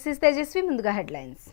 This is Tejaswi. ముందుగా headlines.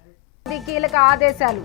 కీలక ఆదేశాలు.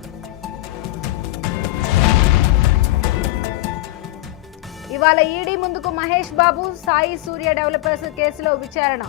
ఇవాళ ఈడీ ముందుకు మహేష్ బాబు. సాయి సూర్య డెవలపర్స్ కేసులో విచారణ.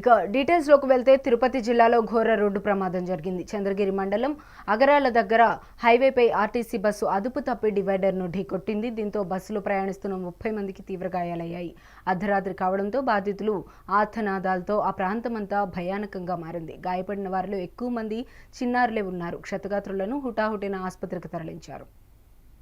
ఇక డీటెయిల్స్లోకి వెళ్తే తిరుపతి జిల్లాలో ఘోర రోడ్డు ప్రమాదం జరిగింది. చంద్రగిరి మండలం అగరాల దగ్గర హైవేపై ఆర్టీసీ బస్సు అదుపు తప్పి డివైడర్ను ఢీకొట్టింది. దీంతో బస్సులో ప్రయాణిస్తున్న 30 మందికి తీవ్ర గాయాలయ్యాయి. అర్ధరాత్రి కావడంతో బాధితులు ఆర్తనాదాలతో ఆ ప్రాంతమంతా భయానకంగా మారింది. గాయపడిన వారిలో ఎక్కువ మంది చిన్నారులే ఉన్నారు. క్షతగాత్రులను హుటాహుటిన ఆసుపత్రికి తరలించారు.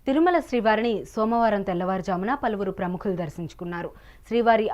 తిరుమల శ్రీవారిని సోమవారం తెల్లవారుజామున పలువురు ప్రముఖులు దర్శించుకున్నారు. శ్రీవారి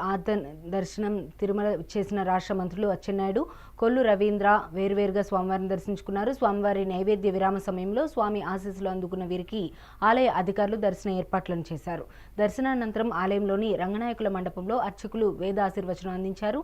దర్శనం తిరుమల చేసిన రాష్ట్ర మంత్రులు అచ్చెన్నాయుడు, కొల్లు రవీంద్ర వేరువేరుగా స్వామివారిని దర్శించుకున్నారు. స్వామివారి నైవేద్య విరామ సమయంలో స్వామి ఆశీస్సులు అందుకున్న వీరికి ఆలయ అధికారులు దర్శన ఏర్పాట్లను చేశారు. దర్శనానంతరం ఆలయంలోని రంగనాయకుల మండపంలో అర్చకులు వేద ఆశీర్వచనం అందించారు.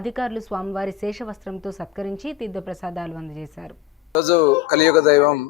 అధికారులు స్వామివారి శేషవస్త్రంతో సత్కరించి తీర్థప్రసాదాలు అందజేశారు. ఈరోజు కలియుగ దైవం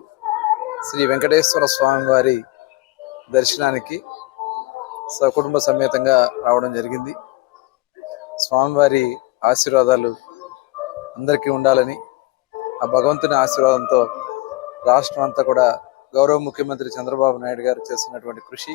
శ్రీ వెంకటేశ్వర స్వామివారి దర్శనానికి సకుటుంబ సమేతంగా రావడం జరిగింది. స్వామివారి ఆశీర్వాదాలు అందరికీ ఉండాలని, ఆ భగవంతుని ఆశీర్వాదంతో రాష్ట్రం అంతా కూడా గౌరవ ముఖ్యమంత్రి చంద్రబాబు నాయుడు గారు చేస్తున్నటువంటి కృషి,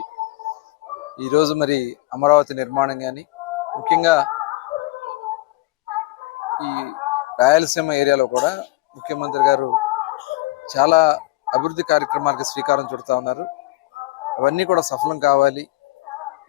ఈరోజు మరి అమరావతి నిర్మాణం కానీ, ముఖ్యంగా ఈ రాయలసీమ ఏరియాలో కూడా ముఖ్యమంత్రి గారు చాలా అభివృద్ధి కార్యక్రమాలకు శ్రీకారం చుడుతూ ఉన్నారు. అవన్నీ కూడా సఫలం కావాలి.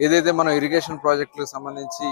ఏదైతే మనం ఇరిగేషన్ ప్రాజెక్టులకు సంబంధించి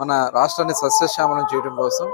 మన రాష్ట్రాన్ని సస్యశ్యామలం చేయడం కోసం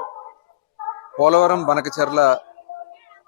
పోలవరం బనకచెర్ల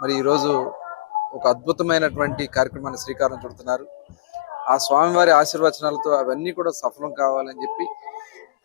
మరి ఈరోజు ఒక అద్భుతమైనటువంటి కార్యక్రమాన్ని శ్రీకారం చుడుతున్నారు. ఆ స్వామివారి ఆశీర్వచనాలతో అవన్నీ కూడా సఫలం కావాలని చెప్పి,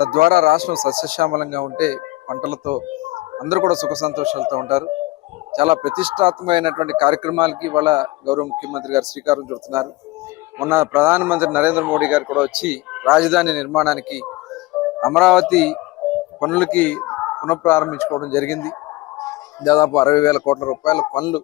తద్వారా రాష్ట్రం సస్యశ్యామలంగా ఉంటే పంటలతో అందరూ కూడా సుఖ సంతోషాలతో ఉంటారు. చాలా ప్రతిష్టాత్మకమైనటువంటి కార్యక్రమాలకి ఇవాళ గౌరవ ముఖ్యమంత్రి గారు శ్రీకారం చుడుతున్నారు. మొన్న ప్రధానమంత్రి నరేంద్ర మోడీ గారు కూడా వచ్చి రాజధాని నిర్మాణానికి అమరావతి పనులకి పునఃప్రారంభించుకోవడం జరిగింది. దాదాపు 60,000 కోట్ల రూపాయల పనులు,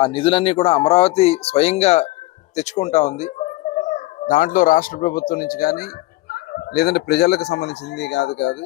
ఆ నిధులన్నీ కూడా అమరావతి స్వయంగా తెచ్చుకుంటా ఉంది. దాంట్లో రాష్ట్ర ప్రభుత్వం నుంచి కానీ లేదంటే ప్రజలకు సంబంధించింది కాదు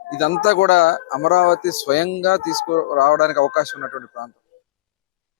ఇదంతా కూడా అమరావతి స్వయంగా తీసుకురావడానికి అవకాశం ఉన్నటువంటి ప్రాంతం.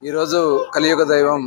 ఈరోజు కలియుగ దైవం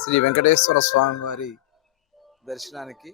శ్రీ వెంకటేశ్వర స్వామి వారి దర్శనానికి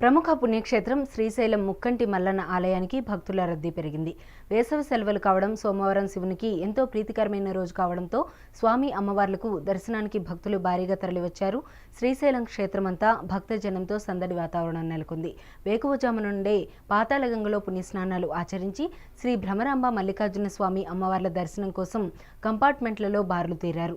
ప్రముఖ పుణ్యక్షేత్రం శ్రీశైలం ముక్కంటి మల్లన్న ఆలయానికి భక్తుల రద్దీ పెరిగింది. వేసవి సెలవులు కావడం, సోమవారం శివునికి ఎంతో ప్రీతికరమైన రోజు కావడంతో స్వామి అమ్మవార్లకు దర్శనానికి భక్తులు భారీగా తరలివచ్చారు. శ్రీశైలం క్షేత్రమంతా భక్తజనంతో సందడి వాతావరణం నెలకొంది. వేకువజాము నుండే పాతాళగంగలో పుణ్యస్నానాలు ఆచరించి శ్రీ భ్రమరాంబ మల్లికార్జున స్వామి అమ్మవార్ల దర్శనం కోసం కంపార్ట్మెంట్లలో బారులు తీరారు.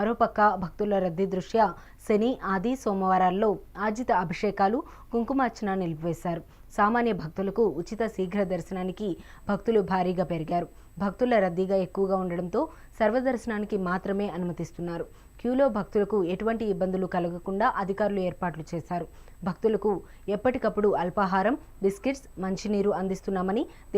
మరోపక్క భక్తుల రద్దీ దృష్ట్యా శని, ఆది, సోమవారాల్లో ఆజిత అభిషేకాలు, కుంకుమార్చన నిలిపివేశారు. సామాన్య భక్తులకు ఉచిత శీఘ్ర దర్శనానికి భక్తులు భారీగా పెరిగారు. భక్తుల రద్దీగా ఎక్కువగా ఉండడంతో సర్వదర్శనానికి మాత్రమే అనుమతిస్తున్నారు. క్యూలో భక్తులకు ఎటువంటి ఇబ్బందులు కలగకుండా అధికారులు ఏర్పాట్లు చేశారు. భక్తులకు ఎప్పటికప్పుడు అల్పాహారం, బిస్కెట్స్, మంచినీరు అందిస్తున్నామని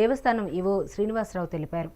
దేవస్థానం ఈవో శ్రీనివాసరావు తెలిపారు.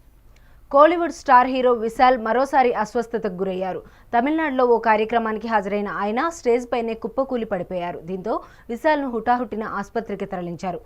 కోలీవుడ్ స్టార్ హీరో విశాల్ మరోసారి అస్వస్థతకు గురయ్యారు. తమిళనాడులో ఓ కార్యక్రమానికి హాజరైన ఆయన స్టేజ్ పైనే కుప్పకూలి పడిపోయారు. దీంతో విశాల్ను హుటాహుటిన ఆసుపత్రికి తరలించారు.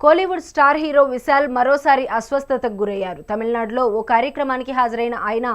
కోలీవుడ్ స్టార్ హీరో విశాల్ మరోసారి అస్వస్థతకు గురయ్యారు. తమిళనాడులో ఓ కార్యక్రమానికి హాజరైన ఆయన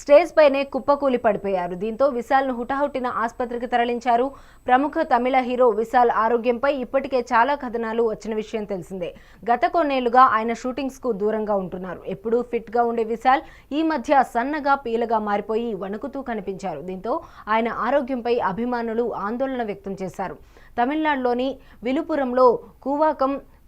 స్టేజ్ పైనే కుప్పకూలి పడిపోయారు. దీంతో విశాల్ను హుటాహుటిన ఆసుపత్రికి తరలించారు. ప్రముఖ తమిళ హీరో విశాల్ ఆరోగ్యంపై ఇప్పటికే చాలా కథనాలు వచ్చిన విషయం తెలిసిందే. గత కొన్నేళ్లుగా ఆయన షూటింగ్స్కు దూరంగా ఉంటున్నారు. ఎప్పుడూ ఫిట్గా ఉండే విశాల్ ఈ మధ్య సన్నగా పీలగా మారిపోయి వణుకుతూ కనిపించారు. దీంతో ఆయన ఆరోగ్యంపై అభిమానులు ఆందోళన వ్యక్తం చేశారు. తమిళనాడులోని విలుపురంలో కూవాకం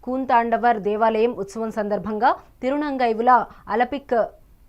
కూంతాండవర్ దేవాలయం ఉత్సవం సందర్భంగా తిరునంగైవుల అలపిక్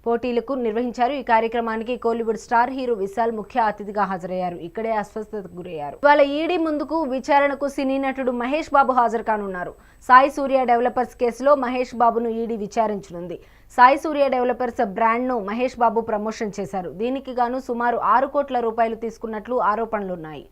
పోటీలకు నిర్వహించారు. ఈ కార్యక్రమానికి కోలీవుడ్ స్టార్ హీరో విశాల్ ముఖ్య అతిథిగా హాజరయ్యారు. ఇక్కడే అస్వస్థతకు గురయ్యారు. ఇవాళ ఈడీ ముందుకు విచారణకు సినీ నటుడు మహేష్ బాబు హాజరు కానున్నారు. సాయి సూర్య డెవలపర్స్ కేసులో మహేష్ బాబును ఈడీ విచారించనుంది. సాయి సూర్య డెవలపర్స్ బ్రాండ్ను మహేష్ బాబు ప్రమోషన్ చేశారు. దీనికి గాను సుమారు 6 కోట్ల రూపాయలు తీసుకున్నట్లు ఆరోపణలున్నాయి.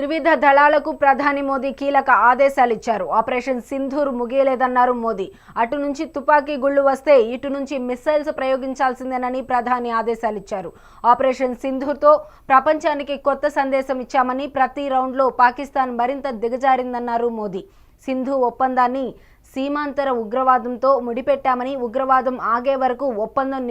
త్రివిధ దళాలకు ప్రధాని మోదీ కీలక ఆదేశాలు ఇచ్చారు. ఆపరేషన్ సింధూర్ ముగియలేదన్నారు మోదీ. అటు నుంచి తుపాకీ గుళ్లు వస్తే ఇటు నుంచి మిస్సైల్స్ ప్రయోగించాల్సిందేనని ప్రధాని ఆదేశాలు ఇచ్చారు. ఆపరేషన్ సింధూర్తో ప్రపంచానికి కొత్త సందేశం ఇచ్చామని, ప్రతి రౌండ్లో పాకిస్తాన్ మరింత దిగజారిందన్నారు మోదీ. సింధు ఒప్పందాన్ని సీమాంతర ఉగ్రవాదంతో ముడిపెట్టామని, ఉగ్రవాదం ఆగే వరకు ఒప్పందం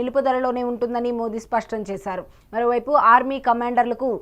నిలుపుదలలోనే ఉంటుందని మోదీ స్పష్టం చేశారు. మరోవైపు ఆర్మీ కమాండర్లకు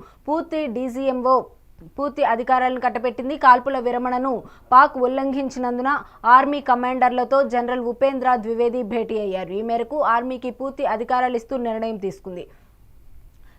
పూర్తి అధికారాలను కట్టబెట్టింది. కాల్పుల విరమణను పాక్ ఉల్లంఘించినందున ఆర్మీ కమాండర్లతో జనరల్ ఉపేంద్ర ద్వివేది భేటీ అయ్యారు. ఈ మేరకు ఆర్మీకి పూర్తి అధికారాలు ఇస్తూ నిర్ణయం తీసుకుంది.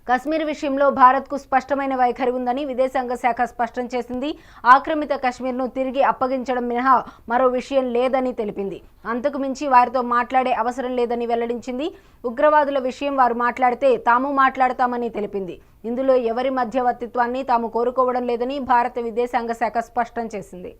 కశ్మీర్ విషయంలో భారత్కు స్పష్టమైన వైఖరి ఉందని విదేశాంగ శాఖ స్పష్టం చేసింది. ఆక్రమిత కశ్మీర్ను తిరిగి అప్పగించడం మినహా మరో విషయం లేదని తెలిపింది. అంతకు మించి వారితో మాట్లాడే అవసరం లేదని వెల్లడించింది. ఉగ్రవాదుల విషయం వారు మాట్లాడితే తాము మాట్లాడతామని తెలిపింది. ఇందులో ఎవరి మధ్యవర్తిత్వాన్ని తాము కోరుకోవడం లేదని భారత విదేశాంగ శాఖ స్పష్టం చేసింది.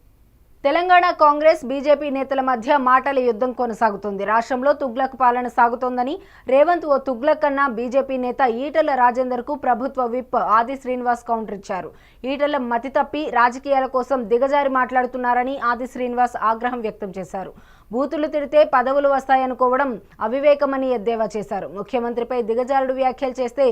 తెలంగాణ కాంగ్రెస్ బీజేపీ నేతల మధ్య మాటల యుద్ధం కొనసాగుతోంది. రాష్ట్రంలో తుగ్లక్ పాలన సాగుతోందని రేవంత్ ఓ తుగ్లక్ అన్న బీజేపీ నేత ఈటెల రాజేందర్కు ప్రభుత్వ విప్ ఆది శ్రీనివాస్ కౌంటర్ ఇచ్చారు. ఈటెల మతి తప్పి రాజకీయాల కోసం దిగజారి మాట్లాడుతున్నారని ఆది శ్రీనివాస్ ఆగ్రహం వ్యక్తం చేశారు. బూతులు తిడితే పదవులు వస్తాయనుకోవడం అవివేకమని ఎద్దేవా చేశారు. ముఖ్యమంత్రిపై దిగజారుడు వ్యాఖ్యలు చేస్తే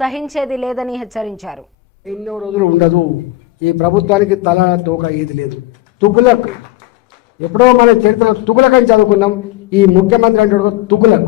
సహించేది లేదని హెచ్చరించారు. ఎన్నో రోజులు ఉండదు, ఈ ప్రభుత్వానికి తల తోక ఏది లేదు. తుగులక్ ఎప్పుడో మన చరిత్రలో తుగులక్ అని చదువుకున్నాం. ఈ ముఖ్యమంత్రి అంటే తుగులక్.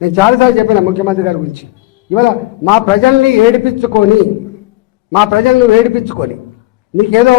నేను చాలాసార్లు చెప్పిన ముఖ్యమంత్రి గారి గురించి. ఇవాళ మా ప్రజల్ని ఏడిపించుకొని నీకేదో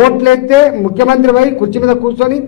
ఓట్లెత్తే ముఖ్యమంత్రి పోయి కుర్చీ మీద కూర్చొని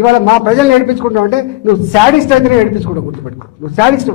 ఇవాళ మా ప్రజల్ని ఏడిపించుకుంటావు అంటే నువ్వు శాడిస్ట్ అయితేనే ఏడిపించుకుంటావు. గుర్తుపెట్టుకో, నువ్వు శాడిస్ట్.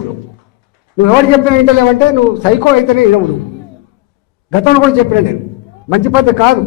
నువ్వు ఎవరు చెప్పిన వింటలేవంటే నువ్వు సైకో అయితేనే ఇవ్వవు. నువ్వు గతంలో కూడా చెప్పిన నేను మంచి పద్ధతి కాదు.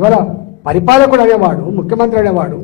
ఇవాళ పరిపాలకుడు అనేవాడు, ముఖ్యమంత్రి అనేవాడు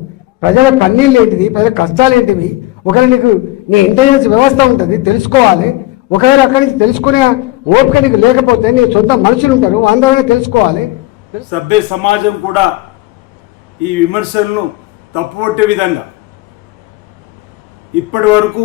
ప్రజల కన్నీళ్ళు ఏంటిది, ప్రజల కష్టాలు ఏంటివి, ఒకవేళ నీకు నీ ఇంటెలిజెన్స్ వ్యవస్థ ఉంటుంది, తెలుసుకోవాలి. ఒకవేళ అక్కడి నుంచి తెలుసుకునే ఓపిక నీకు లేకపోతే నీ సొంత మనుషులు ఉంటారు, అందరూ తెలుసుకోవాలి. సభ్య సమాజం కూడా ఈ విమర్శలను తప్పుపట్టే విధంగా ఇప్పటి వరకు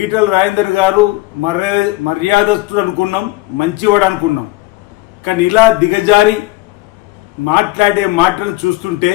ఈటెల రాజేందర్ గారు మర్యాదస్తుడు అనుకున్నాం, మంచివాడు అనుకున్నాం. కానీ ఇలా దిగజారి మాట్లాడే మాటలను చూస్తుంటే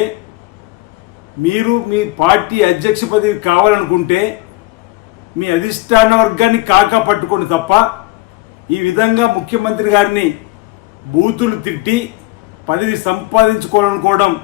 మీరు మీ పార్టీ అధ్యక్ష పదవి కావాలనుకుంటే మీ అధిష్టాన వర్గాన్ని కాకా పట్టుకోండి తప్ప ఈ విధంగా ముఖ్యమంత్రి గారిని బూతులు తిట్టి పదవి సంపాదించుకోవాలనుకోవడం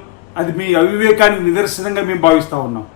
అది మీ అవివేకానికి నిదర్శనంగా మేము భావిస్తూ ఉన్నాం.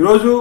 ఈరోజు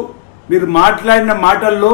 మీరు మాట్లాడిన మాటల్లో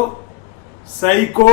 సైకో,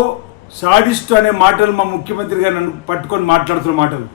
సాడిస్ట్ అనే మాటలు మా ముఖ్యమంత్రి గారిని పట్టుకొని మాట్లాడుతున్న మాటలు.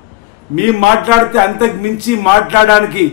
మేము మాట్లాడితే అంతకు మించి మాట్లాడడానికి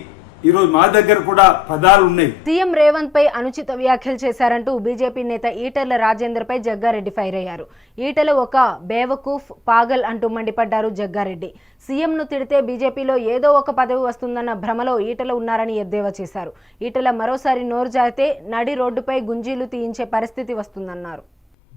ఈరోజు మా దగ్గర కూడా పదాలు ఉన్నాయి. సీఎం రేవంత్ పై అనుచిత వ్యాఖ్యలు చేశారంటూ బీజేపీ నేత ఈటెల రాజేందర్ పై జగ్గారెడ్డి ఫైర్ అయ్యారు. ఈటెల ఒక బేవకూఫ్, పాగల్ అంటూ మండిపడ్డారు జగ్గారెడ్డి. సీఎంను తిడితే బీజేపీలో ఏదో ఒక పదవి వస్తుందన్న భ్రమలో ఈటెల ఉన్నారని ఎద్దేవా చేశారు. ఈటెల మరోసారి నోరు జారితే నడి రోడ్డుపై గుంజీలు తీయించే పరిస్థితి వస్తుందన్నారు.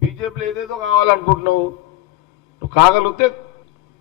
బీజేపీలో ఏదేదో కావాలనుకుంటున్నావు, నువ్వు కాగలిగితే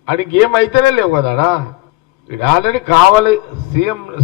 అడిగి ఏమైతేనే లేవు కదా. ఇది ఆల్రెడీ కావాలి,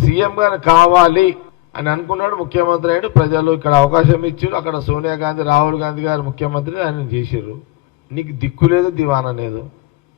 సీఎం గారు కావాలి అని అనుకున్నాడు, ముఖ్యమంత్రి అయ్యాడు. ప్రజలు ఇక్కడ అవకాశం ఇచ్చారు, అక్కడ సోనియా గాంధీ, రాహుల్ గాంధీ గారు ముఖ్యమంత్రి ఆయన చేసారు. నీకు దిక్కు లేదు, దివానా లేదు,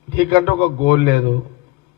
నీకంటే ఒక గోల్ లేదు.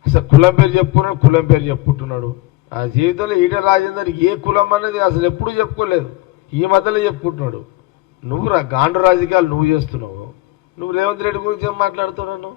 అసలు కులం పేరు చెప్పుకున్నాడు, కులం పేరు చెప్పుకుంటున్నాడు. ఆ జీవితంలో ఈటెల రాజేందర్ ఏ కులం అనేది అసలు ఎప్పుడూ చెప్పుకోలేదు, ఈ మధ్యలో చెప్పుకుంటున్నాడు. నువ్వు గాండు రాజకీయాలు నువ్వు చేస్తున్నావు. నువ్వు రేవంత్ రెడ్డి గురించి ఏం మాట్లాడుతున్నావు?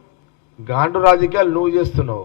గాండు రాజకీయాలు నువ్వు చేస్తున్నావు.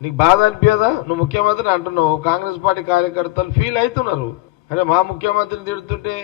నీకు బాధ అనిపించదా? నువ్వు ముఖ్యమంత్రిని అంటున్నావు, కాంగ్రెస్ పార్టీ కార్యకర్తలు ఫీల్ అవుతున్నారు. అరే మా ముఖ్యమంత్రిని తిడుతుంటే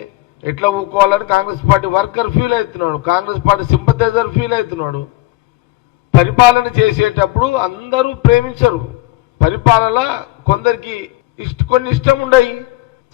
ఎట్లా ఊకోవాలని కాంగ్రెస్ పార్టీ వర్కర్ ఫీల్ అవుతున్నాడు, కాంగ్రెస్ పార్టీ సింపథైజర్ ఫీల్ అవుతున్నాడు. పరిపాలన చేసేటప్పుడు అందరూ ప్రేమించరు. పరిపాలన కొందరికి కొన్ని ఇష్టం ఉండయి.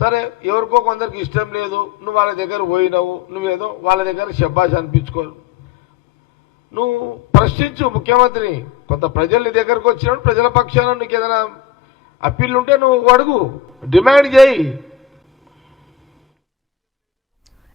సరే, ఎవరికో కొందరికి ఇష్టం లేదు, నువ్వు వాళ్ళ దగ్గర పోయినావు, నువ్వేదో వాళ్ళ దగ్గర శబ్బాష్ అనిపించుకో. నువ్వు ప్రశ్నించు ముఖ్యమంత్రిని. కొంత ప్రజలు నీ దగ్గరకు వచ్చినప్పుడు ప్రజల పక్షాన నీకు ఏదైనా అప్పీల్ ఉంటే నువ్వు అడుగు, డిమాండ్ చేయి.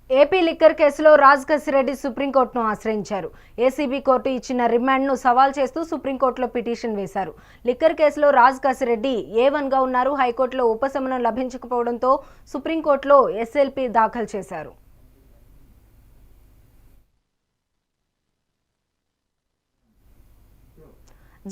ఏపీ లిక్కర్ కేసులో రాజ్ కసిరెడ్డి సుప్రీంకోర్టును ఆశ్రయించారు. ఏసీబీ కోర్టు ఇచ్చిన రిమాండ్ను సవాల్ చేస్తూ సుప్రీంకోర్టులో పిటిషన్ వేశారు. లిక్కర్ కేసులో రాజ్ కసిరెడ్డి A1గా ఉన్నారు. హైకోర్టులో ఉపశమనం లభించకపోవడంతో సుప్రీంకోర్టులో ఎస్ఎల్పీ దాఖలు చేశారు.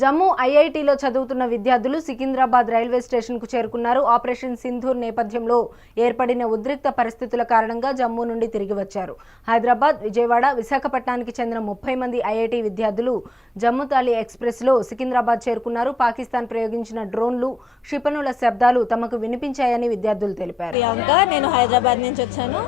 జమ్మూ ఐఐటీలో చదువుతున్న విద్యార్థులు సికింద్రాబాద్ రైల్వే స్టేషన్కు చేరుకున్నారు. ఆపరేషన్ సింధూర్ నేపథ్యంలో ఏర్పడిన ఉద్రిక్త పరిస్థితుల కారణంగా జమ్మూ నుండి తిరిగి వచ్చారు. హైదరాబాద్, విజయవాడ, విశాఖపట్నానికి చెందిన 30 మంది ఐఐటీ విద్యార్థులు జమ్మూ తాలి ఎక్స్ప్రెస్లో సికింద్రాబాద్ చేరుకున్నారు. పాకిస్తాన్ ప్రయోగించిన డ్రోన్లు, క్షిపణుల శబ్దాలు తమకు వినిపించాయని విద్యార్థులు తెలిపారు. ప్రియాంక, నేను హైదరాబాద్ నుంచి వచ్చాను.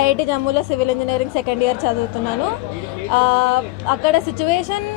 ఐఐటీ జమ్మూలో సివిల్ ఇంజనీరింగ్ సెకండ్ ఇయర్ చదువుతున్నాను. అక్కడ సిచ్యువేషన్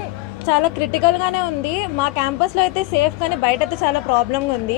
చాలా క్రిటికల్గానే ఉంది. మా క్యాంపస్లో అయితే సేఫ్, కానీ బయట అయితే చాలా ప్రాబ్లంగా ఉంది.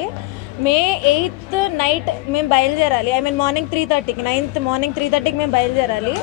May 8th నైట్ మేము బయలుదేరాలి. మార్నింగ్ 3:30కి, 9th మార్నింగ్ 3:30కి మేము బయలుదేరాలి.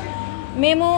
మేము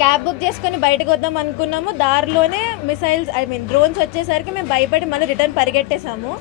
క్యాబ్ బుక్ చేసుకొని బయటకు వద్దాం అనుకున్నాము. దారిలోనే మిసైల్స్ డ్రోన్స్ వచ్చేసరికి మేము భయపడి మళ్ళీ రిటర్న్ పరిగెట్టేసాము.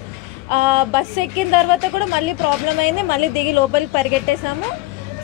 బస్సు ఎక్కిన తర్వాత కూడా మళ్ళీ ప్రాబ్లం అయింది. మళ్ళీ దిగి లోపలికి పరిగెట్టేసాము.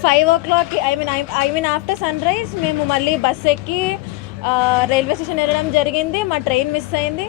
5 o'clockకి ఆఫ్టర్ సన్ రైజ్ మేము మళ్ళీ బస్సు ఎక్కి రైల్వే స్టేషన్ వెళ్ళడం జరిగింది. మా ట్రైన్ మిస్ అయింది.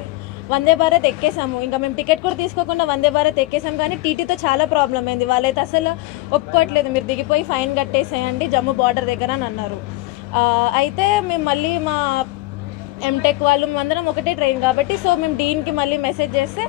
వందే భారత్ ఎక్కేసాము. ఇంకా మేము టికెట్ కూడా తీసుకోకుండా వందే భారత్ ఎక్కేసాం. కానీ టీటీతో చాలా ప్రాబ్లం అయింది. వాళ్ళైతే అసలు ఒప్పుకోవట్లేదు, మీరు దిగిపోయి ఫైన్ కట్టేసేయండి జమ్మూ బార్డర్ దగ్గర అని అన్నారు. అయితే మేము మళ్ళీ మా ఎంటెక్ వాళ్ళు అందరం ఒకటే ట్రైన్ కాబట్టి, సో మేము డీన్కి మళ్ళీ మెసేజ్ చేస్తే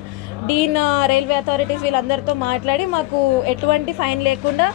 డీన్, రైల్వే అథారిటీస్ వీళ్ళందరితో మాట్లాడి మాకు ఎటువంటి ఫైన్ లేకుండా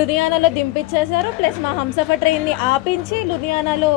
లుధియానాలో దింపించేశారు. ప్లస్ మా హంసఫర్ ట్రైన్ని ఆపించి లుధియానాలో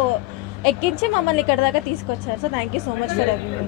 ఎక్కించి మమ్మల్ని ఇక్కడ దాకా తీసుకొచ్చారు. So thank you so much for everything.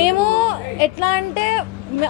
మేము ఎట్లా అంటే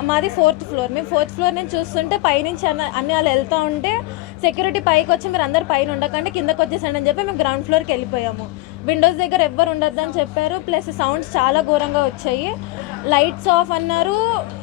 మాది 4th ఫ్లోర్. మేము 4th ఫ్లోర్ నుంచి చూస్తుంటే పైనుంచి అన్ని వాళ్ళు వెళ్తూ ఉంటే సెక్యూరిటీ పైకి వచ్చి మీరు అందరు పైన ఉండకండి, కిందకు వచ్చేసండి అని చెప్పి మేము గ్రౌండ్ ఫ్లోర్కి వెళ్ళిపోయాము. విండోస్ దగ్గర ఎవ్వరు ఉండొద్దని చెప్పారు. ప్లస్ సౌండ్స్ చాలా ఘోరంగా వచ్చాయి. లైట్స్ ఆఫ్ అన్నారు.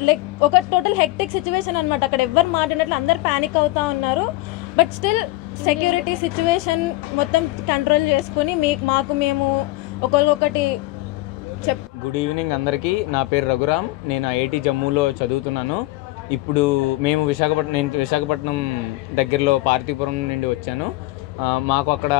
లైక్ ఒక టోటల్ హెక్టిక్ సిచ్యువేషన్ అనమాట. అక్కడ ఎవ్వరు మాట్లాడినట్లు అందరు ప్యానిక్ అవుతూ ఉన్నారు. బట్ స్టిల్ సెక్యూరిటీ సిచ్యువేషన్ మొత్తం కంట్రోల్ చేసుకుని మాకు మేము ఒకరికొకటి గుడ్ ఈవినింగ్ అందరికీ. నా పేరు రఘురామ్. నేను ఐఐటి జమ్మూలో చదువుతున్నాను. ఇప్పుడు నేను విశాఖపట్నం దగ్గరలో పార్తీపురం నుండి వచ్చాను. మాకు అక్కడ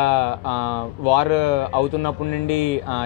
వార్ అవుతున్నప్పటి నుండి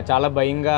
చాలా భయంగా,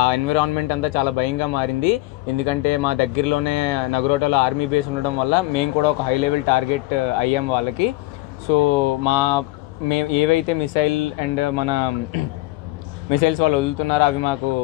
ఆ ఎన్విరాన్మెంట్ అంతా చాలా భయంగా మారింది. ఎందుకంటే మా దగ్గరలోనే నగరోటాలో ఆర్మీ బేస్ ఉండడం వల్ల మేము కూడా ఒక హై లెవెల్ టార్గెట్ అయ్యాం వాళ్ళకి. సో మేము ఏవైతే మిసైల్ అండ్ మన మిసైల్స్ వాళ్ళు వదులుతున్నారో అవి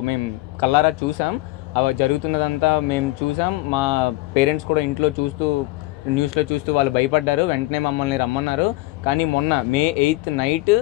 మేము కళ్ళారా చూసాం. అవి జరుగుతున్నదంతా మేము చూసాం. మా పేరెంట్స్ కూడా ఇంట్లో న్యూస్లో చూస్తూ వాళ్ళు భయపడ్డారు. వెంటనే మమ్మల్ని రమ్మన్నారు. కానీ మొన్న May 8th నైట్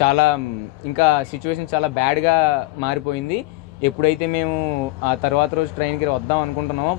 చాలా ఇంకా సిచ్యువేషన్ చాలా బ్యాడ్గా మారిపోయింది. ఎప్పుడైతే మేము ఆ తర్వాత రోజు ట్రైన్కి వద్దాం అనుకుంటున్నామో,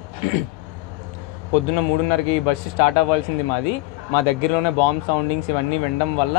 పొద్దున్న 3:30కి బస్సు స్టార్ట్ అవ్వాల్సింది మాది. మా దగ్గరలోనే బాంబ్ సౌండింగ్స్ ఇవన్నీ వినడం వల్ల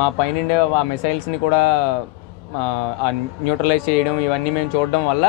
మా పైనుండే ఆ మిసైల్స్ని కూడా న్యూట్రలైజ్ చేయడం ఇవన్నీ మేము చూడడం వల్ల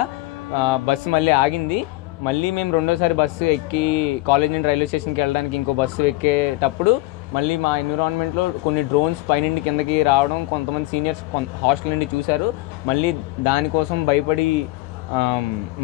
బస్సు మళ్ళీ ఆగింది. మళ్ళీ మేము రెండోసారి బస్సు ఎక్కి కాలేజ్ నుండి రైల్వే స్టేషన్కి వెళ్ళడానికి ఇంకో బస్సు ఎక్కేటప్పుడు మళ్ళీ మా ఎన్విరాన్మెంట్లో కొన్ని డ్రోన్స్ పైనుండి కిందకి రావడం కొంతమంది సీనియర్స్ హాస్టల్ నుండి చూశారు. మళ్ళీ దానికోసం భయపడి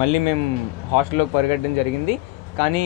మళ్ళీ మేము హాస్టల్లోకి పరిగెట్టడం జరిగింది. కానీ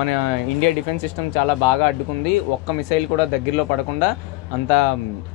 మన ఇండియా డిఫెన్స్ సిస్టమ్ చాలా బాగా అడ్డుకుంది. ఒక్క మిసైల్ కూడా దగ్గరలో పడకుండా అంతా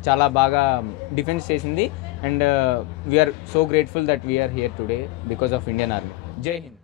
చాలా బాగా డిఫెన్స్ చేసింది. And we are so grateful that we are here today because of Indian army. Jai Hind.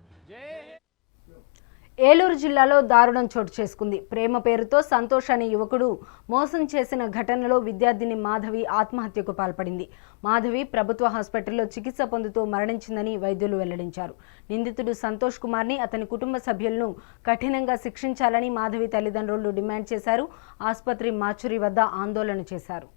Eluru జిల్లాలో దారుణం చోటు చేసుకుంది. ప్రేమ పేరుతో సంతోష్ అనే యువకుడు మోసం చేసిన ఘటనలో విద్యార్థిని మాధవి ఆత్మహత్యకు పాల్పడింది. మాధవి ప్రభుత్వ హాస్పిటల్లో చికిత్స పొందుతూ మరణించిందని వైద్యులు వెల్లడించారు. నిందితుడు సంతోష్ కుమార్ని, అతని కుటుంబ సభ్యులను కఠినంగా శిక్షించాలని మాధవి తల్లిదండ్రులు డిమాండ్ చేశారు. ఆసుపత్రి మార్చురీ వద్ద ఆందోళన చేశారు.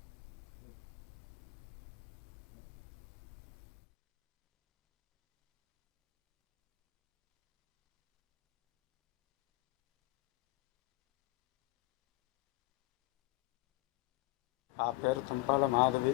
ఆ పేరు తుంపాల మాధవి.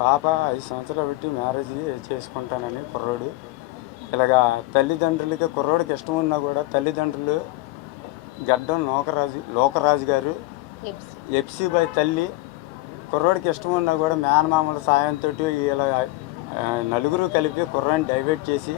పాప 5 సంవత్సరాలు పెట్టి మ్యారేజ్ చేసుకుంటానని కుర్రోడు. ఇలాగా తల్లిదండ్రులకి కుర్రోడికి ఇష్టం ఉన్నా కూడా తల్లిదండ్రులు గడ్డం లోకరాజు గారు ఎఫ్సీబాయ్ తల్లి కుర్రోడికి ఇష్టం ఉన్నా కూడా మేనమామల సాయంతో ఇలా నలుగురు కలిపి కుర్రాన్ని డైవర్ట్ చేసి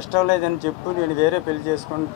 ఇష్టం లేదని చెప్పు, నేను వేరే పెళ్లి చేస్తాను,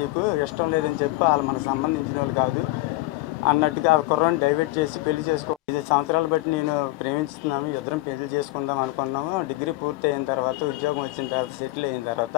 నీకు ఇష్టం లేదని చెప్పి వాళ్ళు మనకు సంబంధించిన వాళ్ళు కాదు అన్నట్టుగా ఆ కుర్రాన్ని డైవర్ట్ చేసి పెళ్లి చేసుకో. 5 సంవత్సరాలు బట్టి నేను ప్రేమిస్తున్నాము, ఇద్దరం పెళ్లి చేసుకుందాం అనుకున్నాము. డిగ్రీ పూర్తి అయిన తర్వాత, ఉద్యోగం వచ్చిన తర్వాత, సెటిల్ అయిన తర్వాత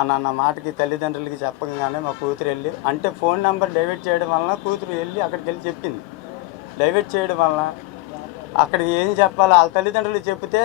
అన్న మాటకి తల్లిదండ్రులకి చెప్పగానే మా కూతురు వెళ్ళి, అంటే ఫోన్ నెంబర్ డైవర్ట్ చేయడం వలన కూతురు వెళ్ళి అక్కడికి వెళ్ళి చెప్పింది. డైవర్ట్ చేయడం వలన అక్కడ ఏం చెప్పాలి, వాళ్ళ తల్లిదండ్రులు చెప్తే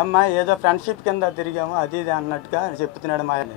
ఏమ్మా ఏదో ఫ్రెండ్షిప్ కింద తిరిగాము అది ఇది అన్నట్టుగా చెప్తున్నాడు మా ఆయన.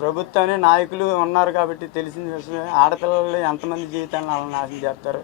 ప్రభుత్వాన్ని నాయకులు ఉన్నారు కాబట్టి తెలిసిన విషయమే, ఆడపిల్లలు ఎంతమంది జీవితాలను అలా నాశనం చేస్తారు,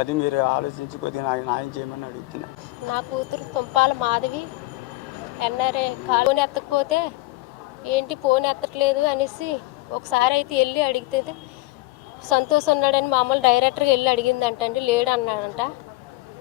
అది మీరు ఆలోచించి కొద్దిగా నాకు న్యాయం చేయమని అడుగుతున్నాను. నా కూతురు తుంపాల మాధవి ఎన్ఆర్ఏ ఫోన్ ఎత్తకపోతే ఏంటి ఫోన్ ఎత్తట్లేదు అనేసి ఒకసారి అయితే వెళ్ళి అడిగితే సంతోష్ ఉన్నాడని మామూలు డైరెక్టర్గా వెళ్ళి అడిగిందంటండి, లేడు అన్నాడంట.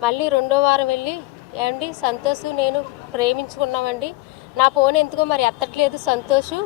మళ్ళీ రెండో వారం వెళ్ళి ఏమండి సంతోష్ నేను ప్రేమించుకున్నామండి, నా ఫోన్ ఎందుకో మరి ఎత్తట్లేదు, సంతోష్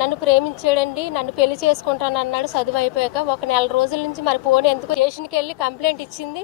నన్ను ప్రేమించాడండి, నన్ను పెళ్లి చేసుకుంటాను అన్నాడు చదువు అయిపోయాక. ఒక నెల రోజుల నుంచి మరి ఫోన్ ఎందుకు స్టేషన్కి వెళ్ళి కంప్లైంట్ ఇచ్చింది.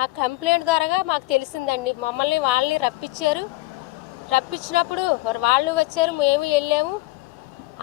ఆ కంప్లైంట్ ద్వారా మాకు తెలిసిందండి. మమ్మల్ని వాళ్ళని రప్పించారు. రప్పించినప్పుడు వాళ్ళు వచ్చారు, మేము వెళ్ళాము.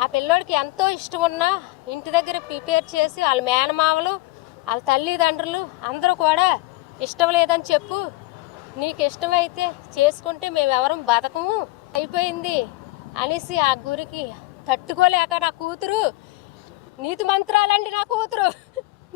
ఆ పిల్లోడికి ఎంతో ఇష్టం ఉన్నా ఇంటి దగ్గర ప్రిపేర్ చేసి వాళ్ళ మేనమామలు వాళ్ళ తల్లిదండ్రులు అందరూ కూడా ఇష్టం లేదని చెప్పు, నీకు ఇష్టమైతే చేసుకుంటే మేము ఎవరం బతకము అయిపోయింది అనేసి ఆ గురికి తట్టుకోలేక నా కూతురు నీతి మంత్రాలండి, నా కూతురు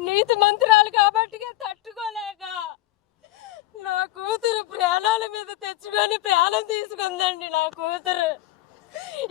నీతి మంత్రాలు కాబట్టి తట్టుకోలేక నా కూతురు ప్రాణాల మీద తెచ్చుకొని ప్రాణం తీసుకుందండి. నా కూతురు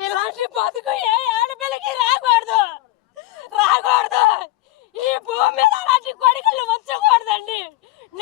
ఇలాంటి బతుకు ఏ ఆడపిల్లకి రాకూడదు. ఈ భూమి మీద అలాంటి కొడుకులు వచ్చకూడదండి.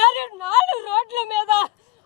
4 రోడ్ల మీద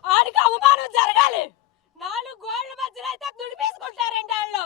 ఆడికి అవమానం జరగాలి. 4 గోళ్ల మధ్యలో అయితే దుడిపేసుకుంటారండి వాళ్ళు.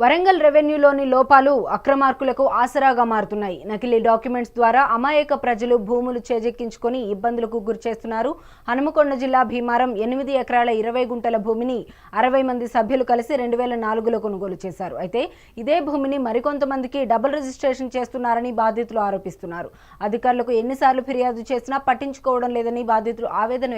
వరంగల్ రెవెన్యూలోని లోపాలు అక్రమార్కులకు ఆసరాగా మారుతున్నాయి. నకిలీ డాక్యుమెంట్స్ ద్వారా అమాయక ప్రజలు భూములు చేజెక్కించుకొని ఇబ్బందులకు గురిచేస్తున్నారు. హనుమకొండ జిల్లా భీమారం 8 ఎకరాల 20 గుంటల భూమిని 60 మంది సభ్యులు కలిసి 2004లో కొనుగోలు చేశారు. అయితే ఇదే భూమిని మరికొంతమందికి డబుల్ రిజిస్ట్రేషన్ చేస్తున్నారని బాధితులు ఆరోపిస్తున్నారు. అధికారులకు ఎన్నిసార్లు ఫిర్యాదు చేసినా పట్టించుకోవడం లేదని బాధితులు ఆవేదన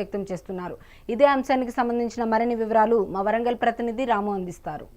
వ్యక్తం చేస్తున్నారు. ఇదే అంశానికి సంబంధించిన మరిన్ని వివరాలు మా వరంగల్ ప్రతినిధి రాము అందిస్తారు.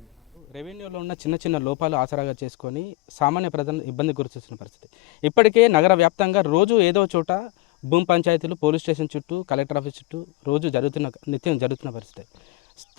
రెవెన్యూలో ఉన్న చిన్న చిన్న లోపాలు ఆసరాగా చేసుకొని సామాన్య ప్రజలను ఇబ్బంది గురిచేస్తున్న పరిస్థితి. ఇప్పటికే నగర వ్యాప్తంగా రోజు ఏదో చోట భూమి పంచాయతీలు, పోలీస్ స్టేషన్ చుట్టూ, కలెక్టర్ ఆఫీస్ చుట్టూ నిత్యం జరుగుతున్న పరిస్థితి.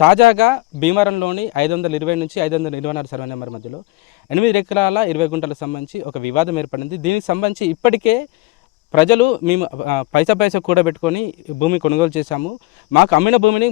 తాజాగా భీమవరంలోని 520 నుంచి 524 సర్వే నెంబర్ మధ్యలో 8 ఎకరాల 20 గుంటలకు సంబంధించి ఒక వివాదం ఏర్పడింది. దీనికి సంబంధించి ఇప్పటికే ప్రజలు మేము పైసా కూడబెట్టుకొని భూమి కొనుగోలు చేశాము, మాకు అమ్మిన భూమిని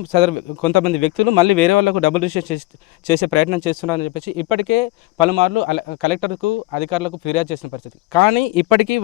కొంతమంది వ్యక్తులు మళ్ళీ వేరే వాళ్ళకు డబుల్ రిజిస్ట్రేషన్ చేసే ప్రయత్నం చేస్తున్నారని చెప్పేసి ఇప్పటికే పలుమార్లు కలెక్టర్కు అధికారులకు ఫిర్యాదు చేసిన పరిస్థితి. కానీ ఇప్పటికీ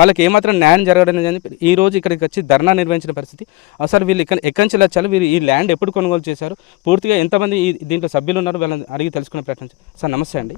వాళ్ళకి ఏమాత్రం న్యాయం జరగడం చెప్పి ఈ రోజు ఇక్కడికి వచ్చి ధర్నా నిర్వహించిన పరిస్థితి. అసలు వీళ్ళు ఎక్కడి నుంచి వచ్చారు, వీరు ఈ ల్యాండ్ ఎప్పుడు కొనుగోలు చేశారు, పూర్తిగా ఎంతమంది దీంట్లో సభ్యులు ఉన్నారు వాళ్ళని అడిగి తెలుసుకునే ప్రయత్నం. సార్ నమస్తే అండి,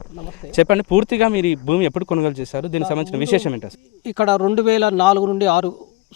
చెప్పండి పూర్తిగా మీరు ఈ భూమి ఎప్పుడు కొనుగోలు చేశారు, దీనికి సంబంధించిన విశేషం ఏంటి? ఇక్కడ 2004 నుండి 6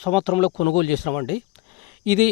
సంవత్సరంలో కొనుగోలు చేసినామండి. ఇది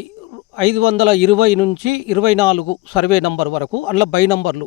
520 నుంచి 24 సర్వే నంబర్ వరకు అందులో బై నంబర్లు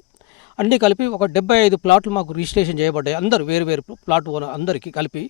అన్నీ కలిపి ఒక 75 ప్లాట్లు మాకు రిజిస్ట్రేషన్ చేయబడ్డాయి. అందరు వేరు ప్లాట్ అందరికీ కలిపి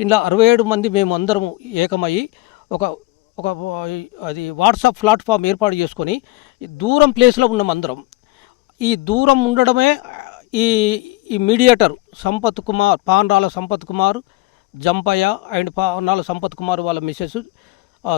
ఇలా 67 మంది మేము అందరము ఏకమయ్యి ఒక అది వాట్సాప్ ప్లాట్ఫామ్ ఏర్పాటు చేసుకొని దూరం ప్లేస్లో ఉన్నాం అందరం. ఈ దూరం ఉండడమే ఈ మీడియేటర్ సంపత్ కుమార్, పాన్రాల సంపత్ కుమార్, జంపయ్య అండ్ పానాల సంపత్ కుమార్ వాళ్ళ మిసెస్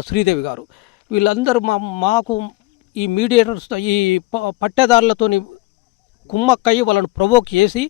శ్రీదేవి గారు, వీళ్ళందరూ మాకు ఈ మీడియేటర్స్ ఈ పట్టేదారులతో కుమ్మక్కయ్యి వాళ్ళని ప్రొవోక్ చేసి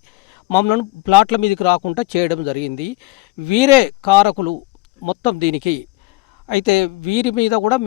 మమ్మల్ని ప్లాట్ల మీదకి రాకుండా చేయడం జరిగింది. వీరే కారకులు మొత్తం దీనికి. అయితే వీరి మీద కూడా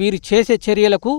వీరి చేసే చర్యలకు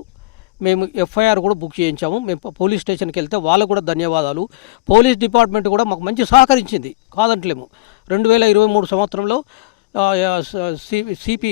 మేము ఎఫ్ఐఆర్ కూడా బుక్ చేయించాము. మేము పోలీస్ స్టేషన్కి వెళ్తే వాళ్ళకు కూడా ధన్యవాదాలు. పోలీస్ డిపార్ట్మెంట్ కూడా మాకు మంచి సహకరించింది, కాదంటలేము. 2023 సంవత్సరంలో సిపి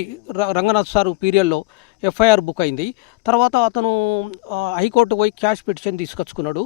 రంగనాథ్ సార్ పీరియడ్లో ఎఫ్ఐఆర్ బుక్ అయింది. తర్వాత అతను హైకోర్టు పోయి క్యాష్ పిటిషన్ తీసుకొచ్చుకున్నాడు.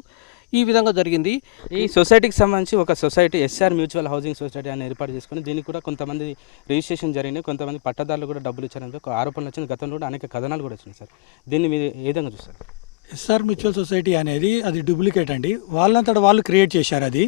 ఈ విధంగా జరిగింది. ఈ సొసైటీకి సంబంధించి ఒక society SR mutual housing society అని ఏర్పాటు చేసుకుని దీనికి కూడా కొంతమంది రిజిస్ట్రేషన్ జరిగినాయి, కొంతమంది పట్టదారులు కూడా డబ్బులు ఇచ్చారని ఒక ఆరోపణలు వచ్చింది. గతంలో కూడా అనేక కథనాలు కూడా వచ్చినాయి సార్, దీన్ని మీరు ఏ విధంగా చూస్తారు? ఎస్ఆర్ మ్యూచువల్ సొసైటీ అనేది అది డూప్లికేట్ అండి, వాళ్ళంతటా వాళ్ళు క్రియేట్ చేశారు. అది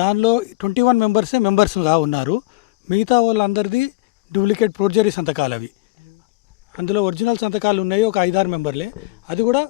దానిలో 21 మెంబర్స్గా ఉన్నారు. మిగతా వాళ్ళందరిది డూప్లికేట్ ఫోర్జరీ సంతకాలు అవి. అందులో ఒరిజినల్ సంతకాలు ఉన్నాయి ఒక 5-6 మెంబర్లే. అది కూడా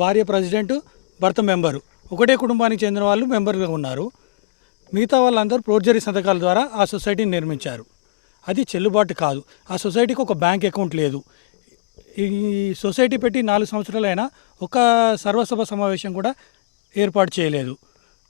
భార్య ప్రెసిడెంట్, భర్త మెంబరు, ఒకటే కుటుంబానికి చెందిన వాళ్ళు మెంబర్గా ఉన్నారు. మిగతా వాళ్ళందరూ ఫోర్జరీ సంతకాల ద్వారా ఆ సొసైటీని నిర్మించారు. అది చెల్లుబాటు కాదు. ఆ సొసైటీకి ఒక బ్యాంక్ అకౌంట్ లేదు. ఈ సొసైటీ పెట్టి 4 సంవత్సరాలైనా ఒక సర్వసభ సమావేశం కూడా ఏర్పాటు చేయలేదు.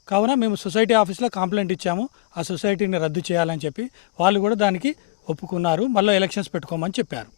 కావున మేము సొసైటీ ఆఫీస్లో కంప్లైంట్ ఇచ్చాము, ఆ సొసైటీని రద్దు చేయాలని చెప్పి. వాళ్ళు కూడా దానికి ఒప్పుకున్నారు. మళ్ళీ ఎలక్షన్స్ పెట్టుకోమని చెప్పారు.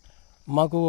మాకు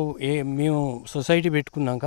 మేము సొసైటీ పెట్టుకున్నాక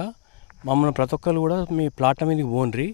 మమ్మల్ని ప్రతి ఒక్కరు కూడా మీ ప్లాట్ల మీదకి పోండ్రి,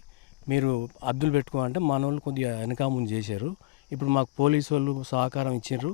మీరు అద్దులు పెట్టుకోవాలంటే మన వాళ్ళు కొద్దిగా వెనక ముందు చేశారు. ఇప్పుడు మాకు పోలీసు వాళ్ళు సహకారం ఇచ్చారు.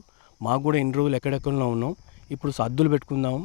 మాకు కూడా ఇన్ని రోజులు ఎక్కడెక్కడో ఉన్నాం, ఇప్పుడు అద్దులు పెట్టుకుందాం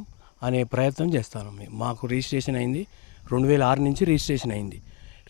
అనే ప్రయత్నం చేస్తాను. మాకు రిజిస్ట్రేషన్ అయింది 2006 నుంచి రిజిస్ట్రేషన్ అయింది.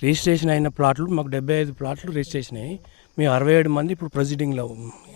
రిజిస్ట్రేషన్ అయిన ప్లాట్లు మాకు 75 ప్లాట్లు రిజిస్ట్రేషన్ అయ్యి మేము 67 మంది ఇప్పుడు ప్రొసీడింగ్లో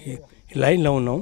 ఈ లైన్లో ఉన్నాం.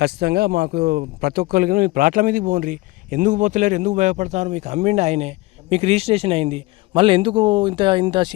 ఖచ్చితంగా మాకు ప్రతి ఒక్కరికి మీ ప్లాట్ల మీదకి పోండి, ఎందుకు పోతలేరు, ఎందుకు భయపడతారు, మీకు అమ్మిండి ఆయనే, మీకు రిజిస్ట్రేషన్ అయింది, మళ్ళీ ఎందుకు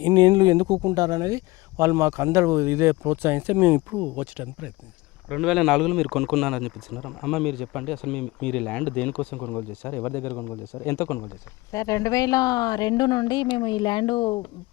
ఇన్ని ఏళ్ళు ఎందుకు ఊకుంటారు అనేది వాళ్ళు మాకు అందరూ ఇదే ప్రోత్సహిస్తే మేము ఇప్పుడు వచ్చేటానికి ప్రయత్నిస్తాం. 2004లో మీరు కొనుక్కున్నారని చెప్తున్నారు. అమ్మ మీరు చెప్పండి, అసలు మీరు ల్యాండ్ దేనికోసం కొనుగోలు చేశారు, ఎవరి దగ్గర కొనుగోలు చేశారు, ఎంత కొనుగోలు చేశారు? సార్ 2002 నుండి మేము ఈ ల్యాండ్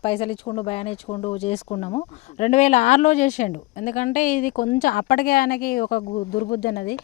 పైసలు ఇచ్చుకుంటూ భయాన్ని ఇచ్చుకుంటూ చేసుకున్నాము. 2006లో చేసిండు. ఎందుకంటే ఇది కొంచెం అప్పటికే ఆయనకి ఒక దుర్బుద్ధి అన్నది,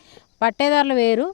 పట్టేదారులు వేరు,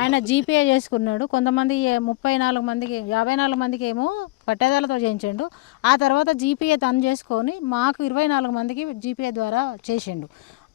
ఆయన జీపీఏ చేసుకున్నాడు. కొంతమంది 34 మందికి 54 మందికి ఏమో పట్టేదారులతో చేయించండు. ఆ తర్వాత జీపీఏ తను చేసుకొని మాకు 24 మందికి జీపీఏ ద్వారా చేసిండు.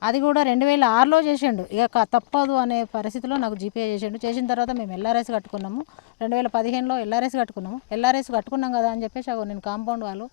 అది కూడా 2006లో చేసిండు. ఇక తప్పదు అనే పరిస్థితిలో నాకు జీపీఏ చేసిండు. చేసిన తర్వాత మేము ఎల్ఆర్ఎస్ కట్టుకున్నాము. 2015లో ఎల్ఆర్ఎస్ కట్టుకున్నాము. ఎల్ఆర్ఎస్ కట్టుకున్నాం కదా అని చెప్పేసి నేను కాంపౌండ్ వాళ్ళు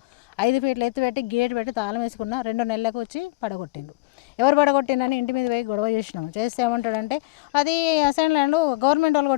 5 ఫీట్లు ఎత్తు పెట్టి గేట్ పెట్టి తాళం వేసుకున్నా. 2 నెలలకు వచ్చి పడగొట్టిండు. ఎవరు పడగొట్టిందని ఇంటి మీద పోయి గొడవ చేసినాము. చేస్తే ఏమంటాడంటే అది అసైన్ ల్యాండ్ గవర్నమెంట్ వాళ్ళు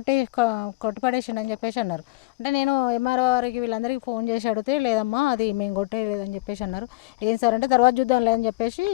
కొట్టిపడేసిండు అని చెప్పేసి అన్నారు. అంటే నేను ఎంఆర్ఓ వారికి వీళ్ళందరికీ ఫోన్ చేసి అడిగితే లేదమ్మా అది మేము కొట్టేయలేదని చెప్పేసి అన్నారు. ఏం సార్ అంటే తర్వాత చూద్దాం లేదని చెప్పేసి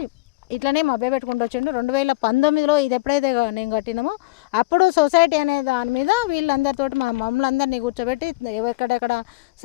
ఇట్లనే మభ్య పెట్టుకుంటూ వచ్చిండు. 2019లో ఇది ఎప్పుడైతే నేను కట్టినామో అప్పుడు సొసైటీ అనే దాని మీద వీళ్ళందరితో మమ్మల్ని అందరినీ కూర్చోబెట్టి ఎక్కడెక్కడ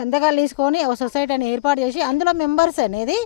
సంతకాలు తీసుకొని ఒక సొసైటీని ఏర్పాటు చేసి అందులో మెంబర్స్ అనేది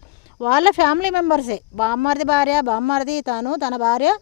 వాళ్ళ ఫ్యామిలీ మెంబర్సే, బామ్మర్ది భార్య, బామ్మర్ది తన భార్య,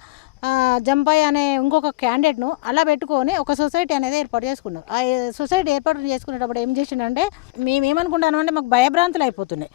జంపయ్య అనే ఇంకొక క్యాండిడేట్ను అలా పెట్టుకొని ఒక సొసైటీ అనేది ఏర్పాటు చేసుకున్నారు. ఆ సొసైటీ ఏర్పాటు చేసుకునేటప్పుడు ఏం చేసిండంటే మేమేమనుకుంటాను అంటే మాకు భయభ్రాంతులు అయిపోతున్నాయి.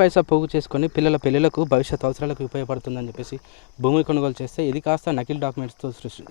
పైసా పోగు చేసుకొని పిల్లల పెళ్ళిళ్ళకు భవిష్యత్ అవసరాలకు ఉపయోగపడుతుందని చెప్పేసి భూమి కొనుగోలు చేస్తే ఇది కాస్త నకిలీ డాక్యుమెంట్స్తో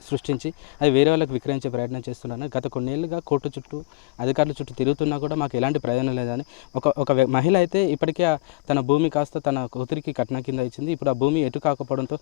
సృష్టించి అది వేరే వాళ్ళకి విక్రయించే ప్రయత్నం చేస్తున్నాను. గత కొన్నేళ్లుగా కోర్టు చుట్టూ అధికారుల చుట్టూ తిరుగుతున్నా కూడా మాకు ఎలాంటి ప్రయోజనం లేదని ఒక మహిళ అయితే ఇప్పటికే తన భూమి కాస్త తన కూతురికి కట్నం కింద ఇచ్చింది. ఇప్పుడు ఆ భూమి ఎటు కాకపోవడంతో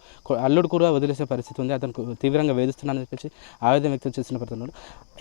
అల్లుడు కూడా వదిలేసే పరిస్థితి ఉంది. అతను తీవ్రంగా వేధిస్తున్నానని చెప్పేసి ఆవేదన వ్యక్తం చేస్తున్న పడుతున్నాడు.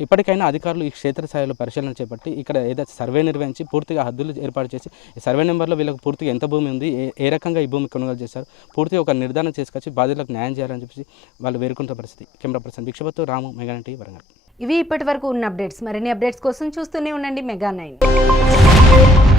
ఇప్పటికైనా అధికారులు ఈ క్షేత్రస్థాయిలో పరిశీలన చేపట్టి ఇక్కడ ఏదైతే సర్వే నిర్వహించి పూర్తిగా హద్దులు ఏర్పాటు చేసి సర్వే నెంబర్లో వీళ్ళకి పూర్తిగా ఎంత భూమి ఉంది, ఏ రకంగా ఈ భూమి కొనుగోలు చేశారు, పూర్తిగా ఒక నిర్ధారణ చేసుకొచ్చి బాధితులకు న్యాయం చేయాలని చెప్పేసి వాళ్ళు వేరుకుంటున్న పరిస్థితి. కెమెరా పర్సన్ భిక్షపతితో రాము, మెగా 9 వరంగల్. ఇవి ఇప్పటి వరకు ఉన్న అప్డేట్స్. మరిన్ని అప్డేట్స్ కోసం చూస్తూనే ఉండండి మెగా 9.